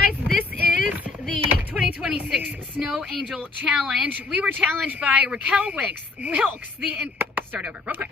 guys, this is the 2026 Snow Angel Challenge. We were challenged by Raquel Wilkes. Start over, real quick.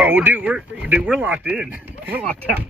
Oh, dude, we're locked in. We're locked out.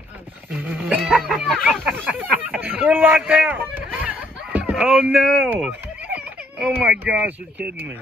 We're locked out. Oh no! Oh my gosh, you're kidding me.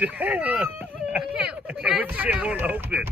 Okay, Shit won't open.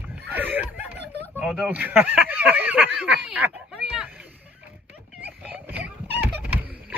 Oh, don't cry. hurry up.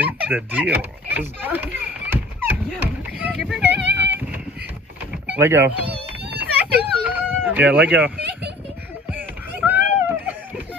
It's the deal. Let go. Yeah, let go.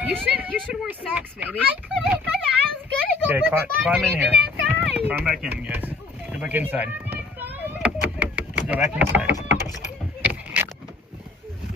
You should wear socks, baby. I couldn't because I was gonna go Okay, put the climb in button here. outside. Climb back in, guys. Go back inside. Go back inside.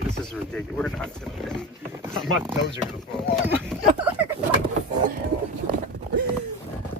This is ridiculous. We're not doing this. My toes are gonna fall off.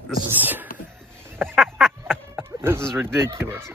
This is this is ridiculous.